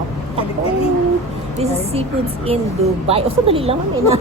Wow. Galing-galing. This is seafoods in Dubai. O, sandali lang, mami na.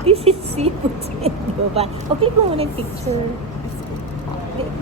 This is seafoods in Dubai. Okay ko muna yung picture.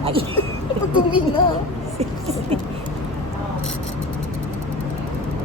Ay, Pagdumi na.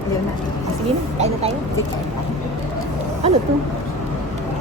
Yan na. sige na, kain na tayo. Ano to?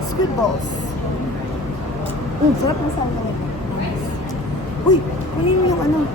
Squid balls. Sarap ng sana nito. Uy, kunin yung ano.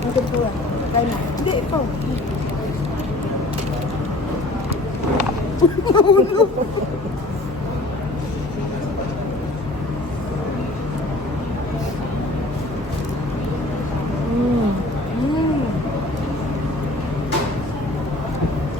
Ang kultura. Try na. Hindi, ito.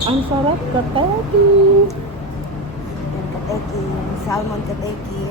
Ang sarap, kateki. Yung kateki. Salmon kateki.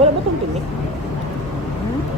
Wala ba itong tinik?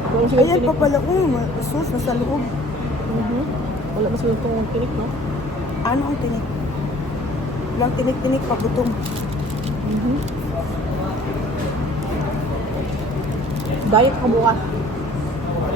Wala siguro Ayan tinik. pa pala. Sus, nasa loob. Wala ba siguro itong tinik, no? Ano ang tinik? Walang tinik-tinik pa, gutom. Diet ka bukas.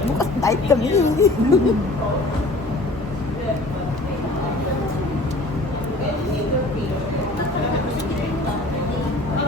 Bukas diet kami.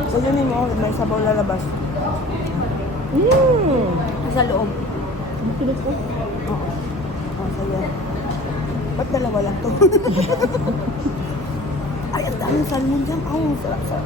So yun mo, may sabaw lalabas. Nasa loob. Ang tinik ko. Oo. Oh, saya. Ba't dalawa lang to? Ay, ang daming salmon dyan. Sarap.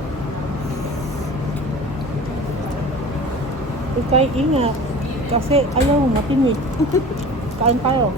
Ikay ingat. Kasi ayaw, matinik. Kain tayo.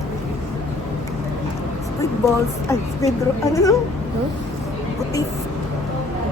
Squid balls. Ay, squid roll. Ano? Putis.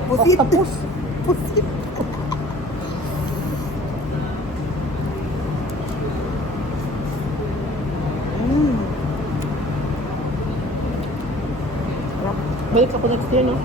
Pusit. Octopus. Pusit. Sarap. Balik ako next year, no?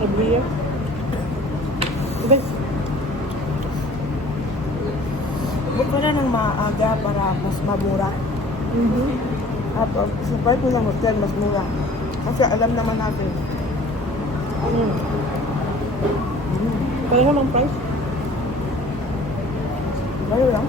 Every year. Okay. Buka na ng maaga para mas mamura. Tapos, support mo ng hotel, mas mura. Kasi alam naman natin. Pareho lang price. Bayo lang.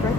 Okay.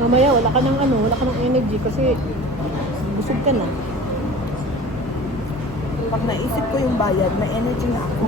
Mamaya, wala ka ng energy kasi busog ka na. Pag naisip ko yung bayad, may energy na ako.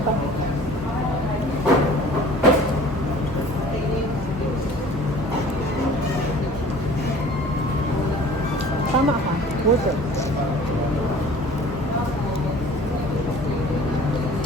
Tama ka. Worth it.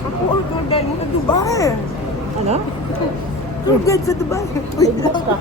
Ako ang tour guide mo sa Dubai. Ano? Tour guide sa Dubai. Wait Nag-book lang. ka.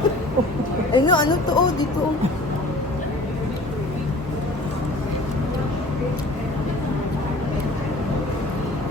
Ay no, ano to? Oh, dito.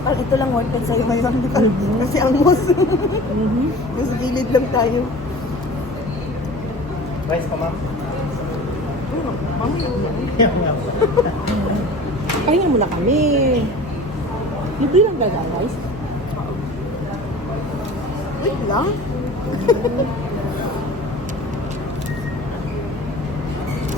Al, ito lang worth it sa'yo ngayon. Kasi ang most. Mas gilid lang tayo. Rice ka, ma'am? Mamaya yan. Pahinga muna kami. Libre lang talaga, guys. Wait lang.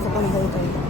Sa kanila ito.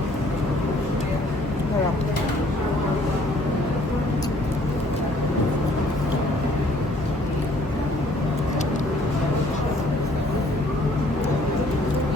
Sarap.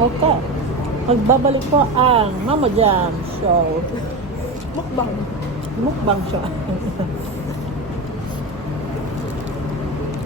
Okay. Magbabalik po ang Mama Jam Show. Mukbang. Mukbang siya.